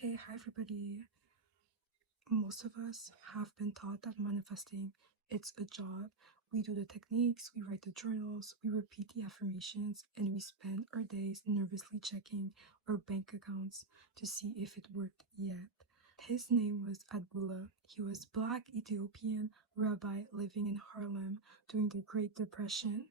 Okay, hi everybody. Most of us have been taught that manifesting it's a job. We do the techniques, we write the journals, we repeat the affirmations, and we spend our days nervously checking our bank accounts to see if it worked yet. His name was Abdullah. He was black Ethiopian rabbi living in Harlem during the Great Depression.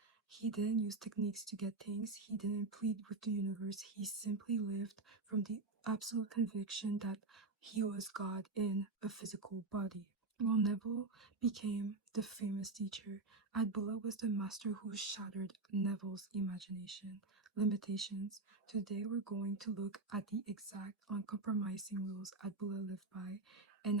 He didn't use techniques to get things. He didn't plead with the universe. He simply lived from the absolute conviction that he was God in a physical body. While Neville became the famous teacher, Abdullah was the master who shattered Neville's imagination, limitations. Today we're going to look at the exact uncompromising rules Abdullah lived by and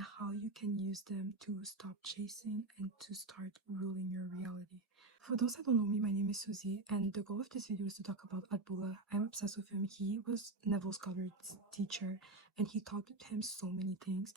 how you can use them to stop chasing and to start ruling your reality. For those that don't know me, my name is Susie, and the goal of this video is to talk about Abdullah. I'm obsessed with him. He was Neville Goddard's teacher, and he taught him so many things.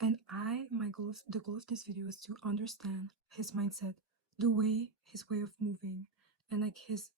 And the goal of this video is to understand his mindset, his way of moving, and like his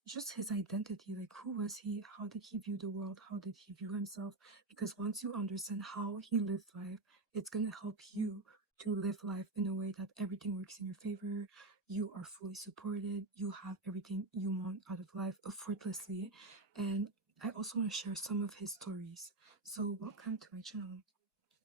identity. Like, who was he? How did he view the world? How did he view himself? Because once you understand how he lived life, it's gonna help you to live life in a way that everything works in your favor. You are fully supported. You have everything you want out of life effortlessly. And I also want to share some of his stories. So welcome to my channel.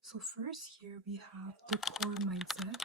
So first here we have the core mindset,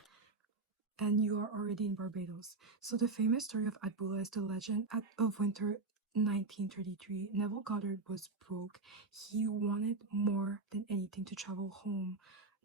and you are already in Barbados. So the famous story of Abdullah is the legend of winter 1933. Neville Goddard was broke. He wanted more than anything to travel home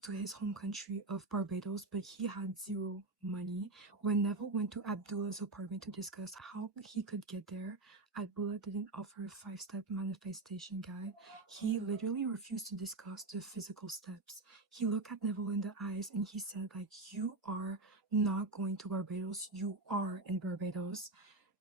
to his home country of Barbados, but he had zero money. When Neville went to Abdullah's apartment to discuss how he could get there, Abdullah didn't offer a 5-step manifestation guide. He literally refused to discuss the physical steps. He looked at Neville in the eyes and he said, like, you are not going to Barbados, you are in Barbados,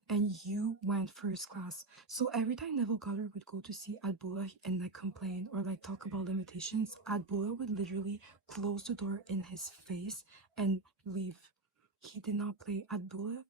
and you went first class. So every time Neville Goddard would go to see Abdullah and like complain or like talk about limitations, Abdullah would literally close the door in his face and leave. He did not play. Abdullah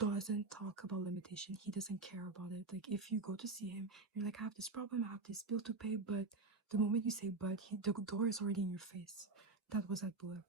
doesn't talk about limitation. He doesn't care about it. Like, if you go to see him, you're like, I have this problem, I have this bill to pay, but the moment you say but, the door is already in your face. That was Abdullah.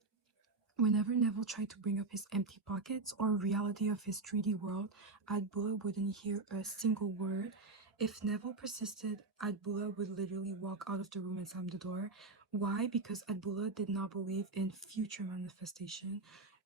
Whenever Neville tried to bring up his empty pockets or reality of his 3D world, Abdullah wouldn't hear a single word. If Neville persisted, Abdullah would literally walk out of the room and slam the door. Why? Because Abdullah did not believe in future manifestation.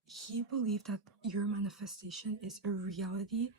He believed that your manifestation is a reality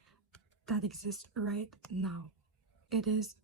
that exists right now. It is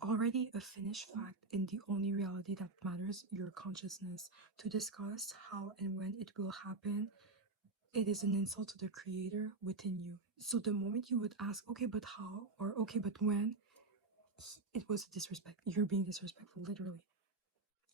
already a finished fact in the only reality that matters, your consciousness. To discuss how and when it will happen, it is an insult to the creator within you. So the moment you would ask, okay, but how, or okay, but when, it was a disrespect. You're being disrespectful, literally.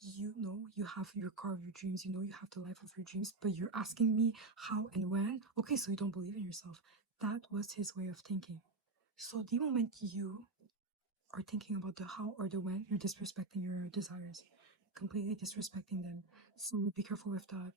You know you have your car of your dreams, you know you have the life of your dreams, but you're asking me how and when? Okay, so you don't believe in yourself. That was his way of thinking. So the moment you are thinking about the how or the when, you're disrespecting your desires, completely disrespecting them. So be careful with that.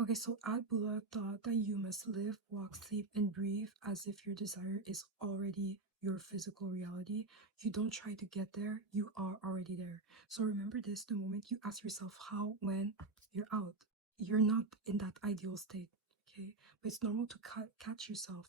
Okay, so Abdullah thought that you must live, walk, sleep, and breathe as if your desire is already your physical reality. You don't try to get there, you are already there. So remember this, the moment you ask yourself how, when, you're out. You're not in that ideal state, okay? But it's normal to catch yourself.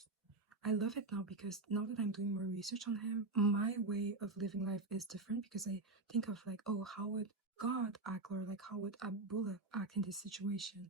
I love it now because now that I'm doing more research on him, my way of living life is different because I think of like, oh, how would God act, or like how would Abdullah act in this situation?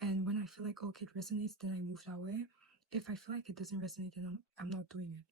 And when I feel like, okay, it resonates, then I move that way. If I feel like it doesn't resonate, then I'm not doing it.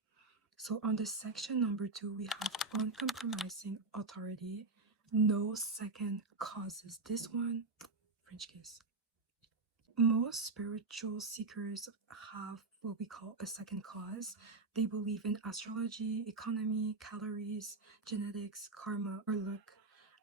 So on the section number 2, we have uncompromising authority, no second causes. This one, French kiss. Most spiritual seekers have what we call a second cause. They believe in astrology, economy, calories, genetics, karma, or luck.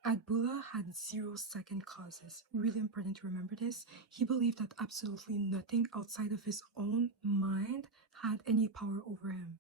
Abdullah had 0 second causes. Really important to remember this. He believed that absolutely nothing outside of his own mind had any power over him.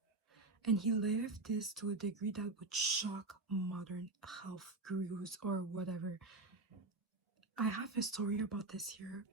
And he lived this to a degree that would shock modern health gurus or whatever. I have a story about this here.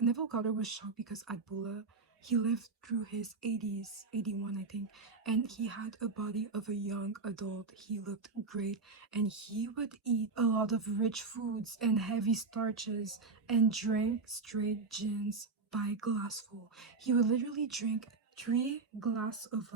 Neville Goddard was shocked because Abdullah, He lived through his 80s, 81, I think, and he had a body of a young adult. He looked great, and he would eat a lot of rich foods and heavy starches and drank straight gins by glassful. He would literally drink 3 glass of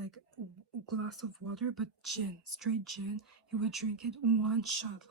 glass of water, but gin, straight gin. He would drink it one shot,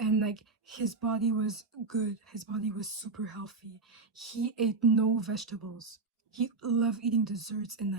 and his body was good. His body was super healthy. He ate no vegetables. He loved eating desserts and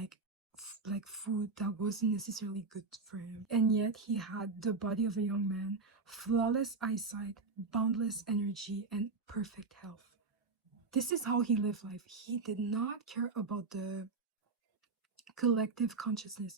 food that wasn't necessarily good for him. And yet he had the body of a young man, flawless eyesight, boundless energy, and perfect health. This is how he lived life. He did not care about the collective consciousness.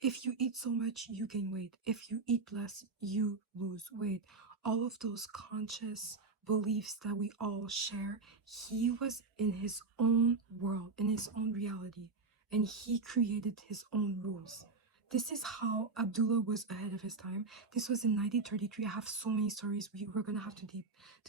If you eat so much, you gain weight. If you eat less, you lose weight. All of those conscious beliefs that we all share, he was in his own world, in his own reality, and he created his own rules. This is how Abdullah was ahead of his time. This was in 1933. I have so many stories. We're gonna have to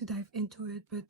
dive into it, but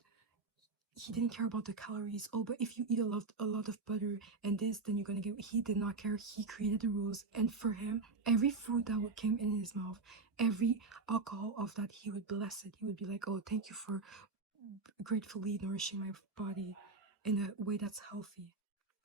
he didn't care about the calories. Oh, but if you eat a lot of butter and this, then you're gonna get. He did not care. He created the rules, and for him, every food that came in his mouth, every alcohol of that, he would bless it. He would be like, "Oh, thank you for gratefully nourishing my body in a way that's healthy."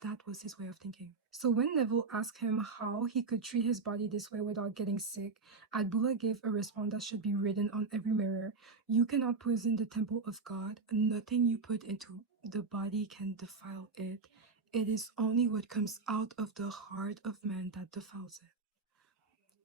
That was his way of thinking. So when Neville asked him how he could treat his body this way without getting sick, Abdullah gave a response that should be written on every mirror. You cannot poison the temple of God. Nothing you put into the body can defile it. It is only what comes out of the heart of man that defiles it.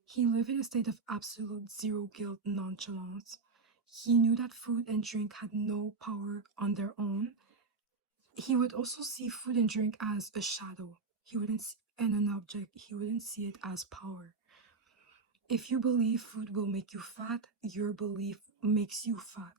He lived in a state of absolute zero guilt nonchalance. He knew that food and drink had no power on their own. He would also see food and drink as a shadow. He wouldn't see, and an object. He wouldn't see it as power. If you believe food will make you fat, your belief makes you fat.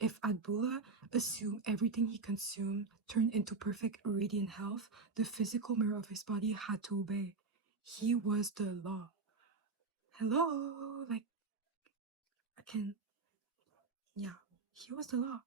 If Abdullah assumed everything he consumed turned into perfect radiant health, the physical mirror of his body had to obey. He was the law. Hello? I can, yeah, he was the law.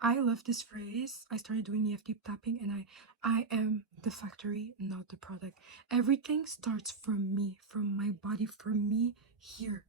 I love this phrase. I started doing EFT tapping, and I am the factory, not the product. Everything starts from me, from my body, from me here.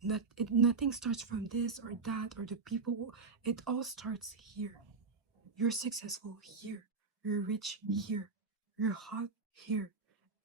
Nothing starts from this or that or the people. It all starts here. You're successful here. You're rich here. You're hot here.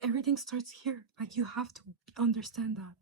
Everything starts here. You have to understand that.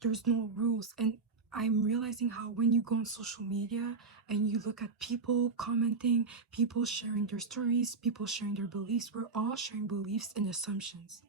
There's no rules. And I'm realizing how when you go on social media and you look at people commenting, people sharing their stories, people sharing their beliefs, we're all sharing beliefs and assumptions.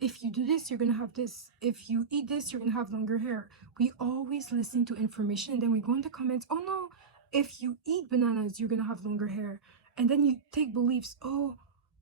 If you do this, you're gonna have this. If you eat this, you're gonna have longer hair. We always listen to information and then we go in the comments, oh no, if you eat bananas, you're gonna have longer hair. And then you take beliefs, oh,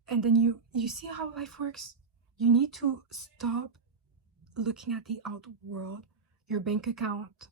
and then you see how life works. You need to stop looking at the out world, your bank account,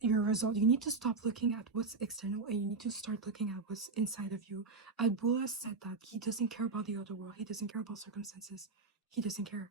your result. You need to stop looking at what's external and you need to start looking at what's inside of you. Abdullah said that he doesn't care about the other world. He doesn't care about circumstances. He doesn't care.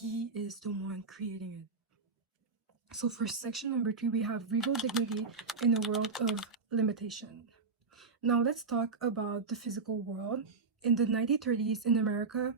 He is the one creating it. So for section number 3, we have regal dignity in a world of limitation. Now let's talk about the physical world. In the 1930s in America,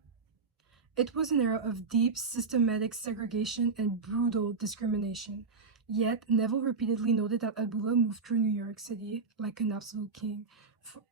it was an era of deep systematic segregation and brutal discrimination. Yet, Neville repeatedly noted that Abdullah moved through New York City like an absolute king.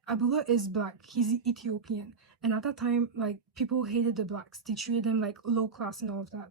Abdullah is black, he's Ethiopian, and at that time, people hated the blacks. They treated them like low class and all of that.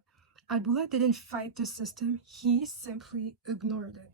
Abdullah didn't fight the system, he simply ignored it.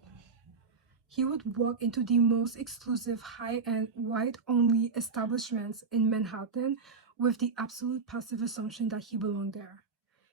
He would walk into the most exclusive, high-end, white-only establishments in Manhattan with the absolute passive assumption that he belonged there.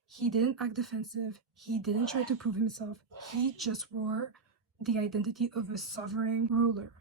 He didn't act defensive. He didn't try to prove himself. He just wore the identity of a sovereign ruler.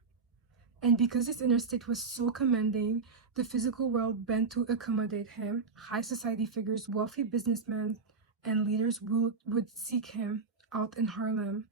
And because his inner state was so commanding, the physical world bent to accommodate him. High society figures, wealthy businessmen, and leaders would seek him out in Harlem,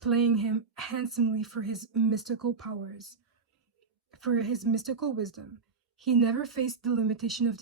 playing him handsomely for his mystical powers, for his mystical wisdom. He never faced the limitation of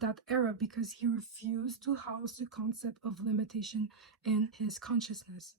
that era because he refused to house the concept of limitation in his consciousness.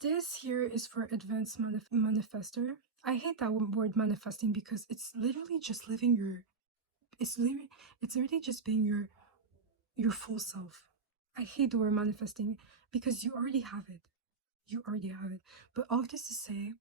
This here is for advanced manifester. I hate that word manifesting because it's literally just living your. It's literally just being your full self. I hate the word manifesting because you already have it. You already have it. But all of this to say,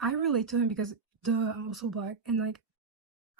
I relate to him because I'm also black, and like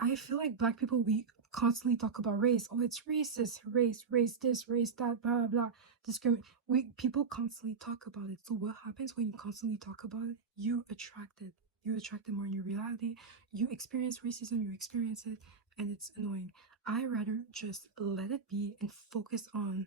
I feel like black people, we constantly talk about race. Oh, it's racist, race this, race that, blah blah blah. Discriminate. We people constantly talk about it. So what happens when you constantly talk about it? You attract it. You attract it more in your reality. You experience racism. You experience it, and it's annoying. I rather just let it be and focus on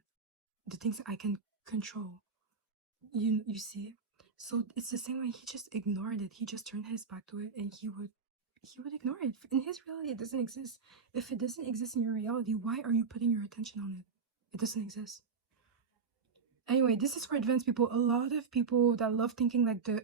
the things that I can control. You see. So it's the same way he just ignored it. He just turned his back to it, and he would ignore it. In his reality, it doesn't exist. If it doesn't exist in your reality, why are you putting your attention on it? It doesn't exist. Anyway, this is for advanced people. A lot of people that love thinking like the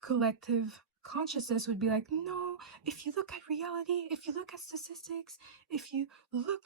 collective consciousness would be like, no, if you look at reality, if you look at statistics, if you look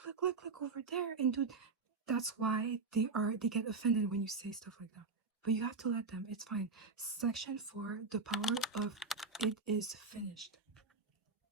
over there and do, that's why they get offended when you say stuff like that. But you have to let them. It's fine. Section 4, the power of it is finished.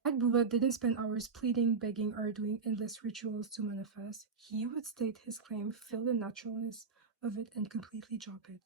Abdullah didn't spend hours pleading, begging, or doing endless rituals to manifest. He would state his claim, feel the naturalness of it, and completely drop it.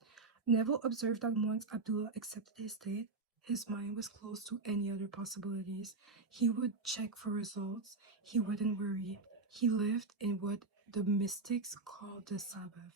Neville observed that once Abdullah accepted his state, his mind was closed to any other possibilities. He would check for results. He wouldn't worry. He lived in what the mystics called the Sabbath,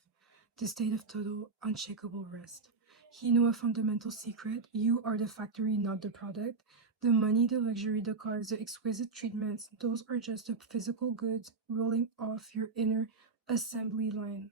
the state of total, unshakable rest. He knew a fundamental secret: you are the factory, not the product. The money, the luxury, the cars, the exquisite treatments, those are just the physical goods rolling off your inner assembly line.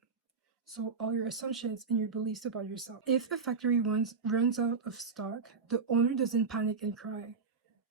So all your assumptions and your beliefs about yourself. If a factory runs out of stock, the owner doesn't panic and cry.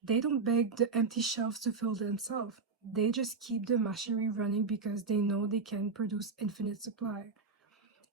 They don't beg the empty shelves to fill themselves. They just keep the machinery running because they know they can produce infinite supply.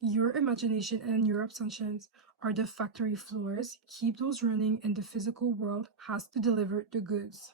Your imagination and your assumptions are the factory floors. Keep those running, and the physical world has to deliver the goods.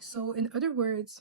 So, in other words,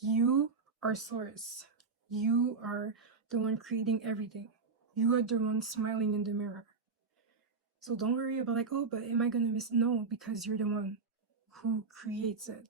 you are source. You are the one creating everything. You are the one smiling in the mirror. So don't worry about like, oh, but am I gonna miss? No, because you're the one who creates it.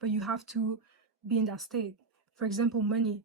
But you have to be in that state. For example, money.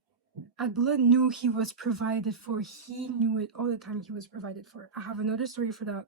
Abdullah knew he was provided for. He knew it all the time. He was provided for. I have another story for that.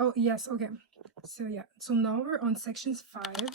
Oh, yes, okay. So, yeah. So now we're on sections 5.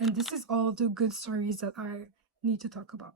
And this is all the good stories that I need to talk about.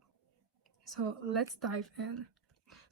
So let's dive in.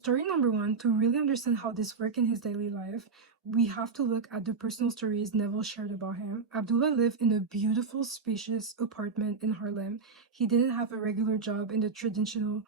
Story number 1, to really understand how this works in his daily life, we have to look at the personal stories Neville shared about him. Abdullah lived in a beautiful, spacious apartment in Harlem. He didn't have a regular job in the traditional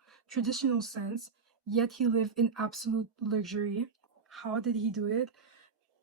sense, yet he lived in absolute luxury. How did he do it?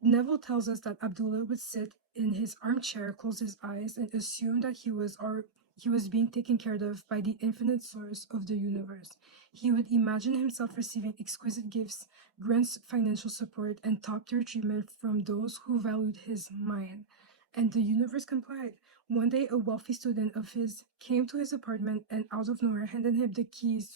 Neville tells us that Abdullah would sit in his armchair, close his eyes, and assume that he was being taken care of by the infinite source of the universe. He would imagine himself receiving exquisite gifts, grand financial support, and top-tier treatment from those who valued his mind. And the universe complied. One day, a wealthy student of his came to his apartment and out of nowhere handed him the keys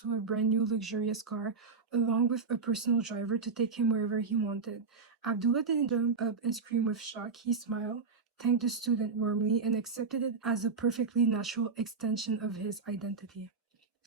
to a brand new luxurious car, along with a personal driver to take him wherever he wanted. Abdullah didn't jump up and scream with shock. He smiled, thanked the student warmly, and accepted it as a perfectly natural extension of his identity.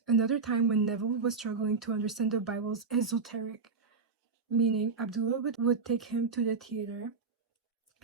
Another time when Neville was struggling to understand the Bible's esoteric meaning, Abdullah would take him to the theater.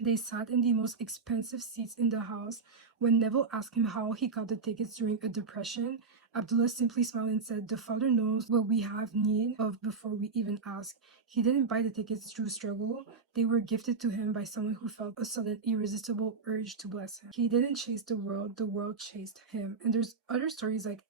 They sat in the most expensive seats in the house. When Neville asked him how he got the tickets during a depression, Abdullah simply smiled and said, "The Father knows what we have need of before we even ask." He didn't buy the tickets through struggle. They were gifted to him by someone who felt a sudden irresistible urge to bless him. He didn't chase the world chased him. And there's other stories like,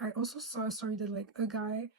I also saw a story that like a guy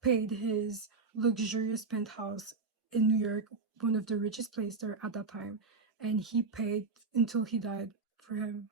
paid his luxurious penthouse in New York, one of the richest places there at that time, and he paid until he died for him.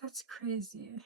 That's crazy.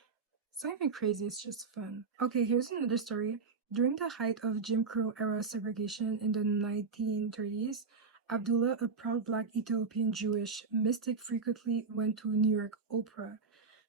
It's not even crazy, it's just fun. Okay, here's another story. During the height of Jim Crow era segregation in the 1930s, Abdullah, a proud black Ethiopian Jewish mystic, frequently went to New York Opera.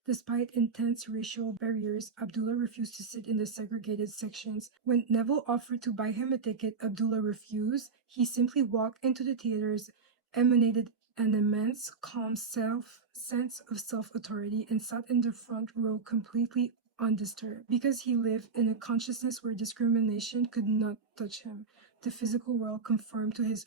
Despite intense racial barriers, Abdullah refused to sit in the segregated sections. When Neville offered to buy him a ticket, Abdullah refused. He simply walked into the theaters, emanated an immense, calm sense of self-authority, and sat in the front row completely undisturbed. Because he lived in a consciousness where discrimination could not touch him, the physical world conformed to his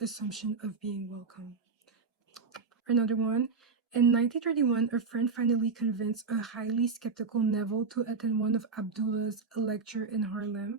assumption of being welcome. Another one. In 1931, a friend finally convinced a highly skeptical Neville to attend one of Abdullah's lectures in Harlem.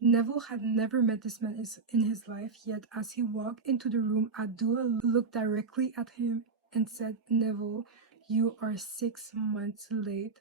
Neville had never met this man in his life, yet as he walked into the room, Abdullah looked directly at him and said, "Neville, you are 6 months late.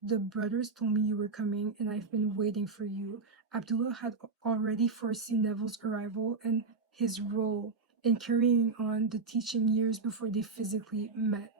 The brothers told me you were coming, and I've been waiting for you." Abdullah had already foreseen Neville's arrival and his role in carrying on the teaching years before they physically met.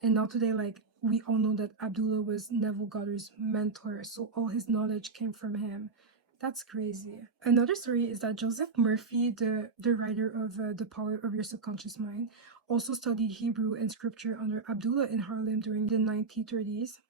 And now today, like, we all know that Abdullah was Neville Goddard's mentor, so all his knowledge came from him. That's crazy. Another story is that Joseph Murphy, the writer of The Power of Your Subconscious Mind, also studied Hebrew and scripture under Abdullah in Harlem during the 1930s.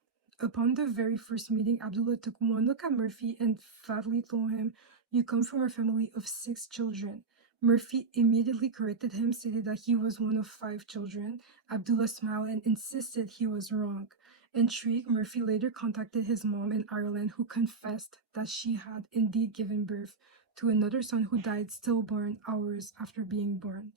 Upon the very first meeting, Abdullah took one look at Murphy and flatly told him, "You come from a family of 6 children." Murphy immediately corrected him, stated that he was one of 5 children. Abdullah smiled and insisted he was wrong. Intrigued, Murphy later contacted his mom in Ireland, who confessed that she had indeed given birth to another son who died stillborn hours after being born,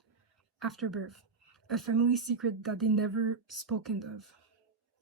after birth. A family secret that they never spoken of.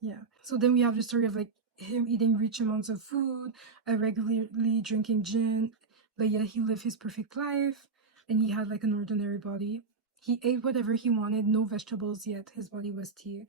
Yeah. So then we have the story of like him eating rich amounts of food, regularly drinking gin, but yet he lived his perfect life and he had like an ordinary body. He ate whatever he wanted, no vegetables, yet his body was tea.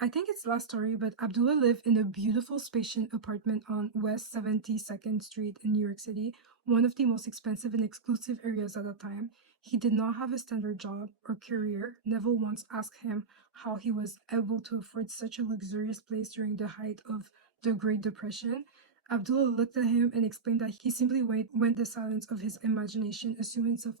I think it's last story, but Abdullah lived in a beautiful, spacious apartment on West 72nd Street in New York City, one of the most expensive and exclusive areas at the time. He did not have a standard job or career. Neville once asked him how he was able to afford such a luxurious place during the height of the Great Depression. Abdullah looked at him and explained that he simply went the silence of his imagination, assuming himself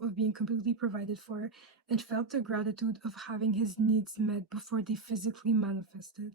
of being completely provided for, and felt the gratitude of having his needs met before they physically manifested.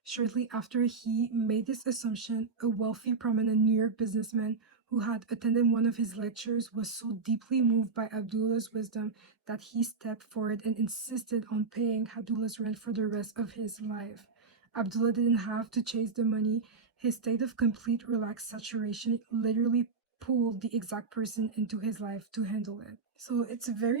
Shortly after he made this assumption, a wealthy, prominent New York businessman who had attended one of his lectures was so deeply moved by Abdullah's wisdom that he stepped forward and insisted on paying Abdullah's rent for the rest of his life. Abdullah didn't have to chase the money. His state of complete relaxed saturation literally pulled the exact person into his life to handle it. So it's very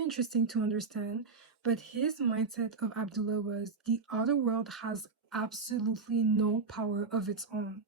interesting to understand, but his mindset of Abdullah was the outer world has absolutely no power of its own.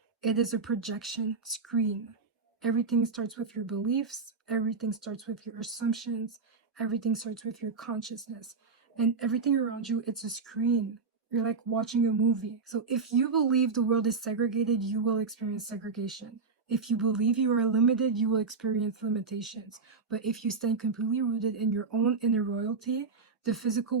It is a projection screen. Everything starts with your beliefs, everything starts with your assumptions, everything starts with your consciousness. And everything around you, it's a screen. You're like watching a movie. So if you believe the world is segregated, you will experience segregation. If you believe you are limited, you will experience limitations. But if you stand completely rooted in your own inner royalty, the physical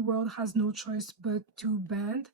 world has no choice but to bend,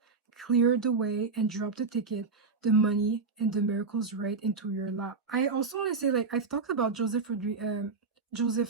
clear the way, and drop the ticket, the money, and the miracles right into your lap. I also want to say, like, I've talked about Joseph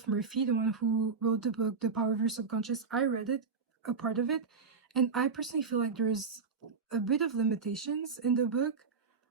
Murphy, the one who wrote the book The Power of Your Subconscious. I read it, a part of it, and I personally feel like there's a bit of limitations in the book.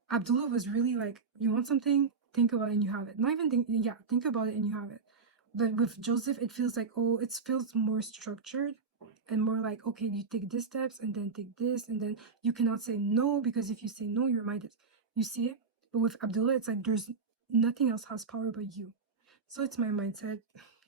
Abdullah was really like, you want something, think about it and you have it. Not even think, yeah, think about it and you have it. But with Joseph, it feels like, oh, it feels more structured and more like, okay, you take these steps and then take this, and then you cannot say no, because if you say no, your mind is, you see it. But with Abdullah, it's like there's nothing else has power but you. So it's my mindset.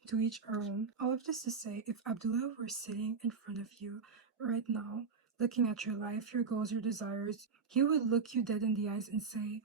To each our own. All of this to say, if Abdullah were sitting in front of you right now, looking at your life, your goals, your desires, he would look you dead in the eyes and say,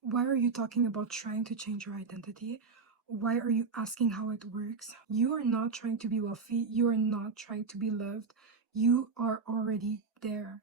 "Why are you talking about trying to change your identity? Why are you asking how it works? You are not trying to be wealthy. You are not trying to be loved. You are already there.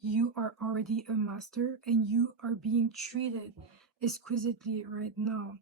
You are already a master and you are being treated exquisitely right now.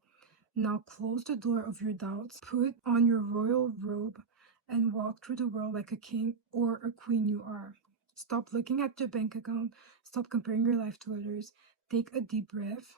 Now close the door of your doubts, put on your royal robe, and walk through the world like a king or a queen you are. Stop looking at your bank account. Stop comparing your life to others. Take a deep breath.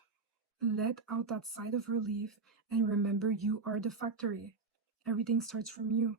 Let out that sigh of relief and remember you are the factory. Everything starts from you.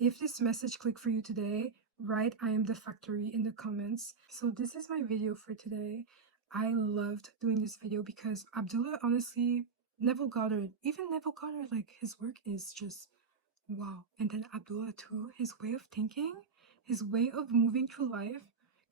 If this message clicked for you today, write "I am the factory" in the comments. So this is my video for today. I loved doing this video because Abdullah, honestly, Neville Goddard, even Neville Goddard, like his work is just wow. And then Abdullah too, his way of thinking, his way of moving through life,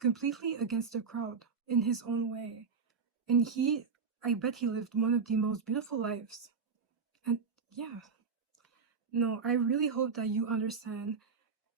completely against the crowd in his own way. And I bet he lived one of the most beautiful lives. And yeah, no, I really hope that you understand.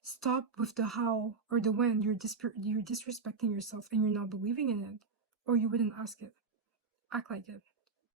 Stop with the how or the when. You're disrespecting yourself and you're not believing in it, or you wouldn't ask it. Act like it.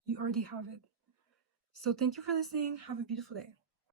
You already have it. So thank you for listening. Have a beautiful day.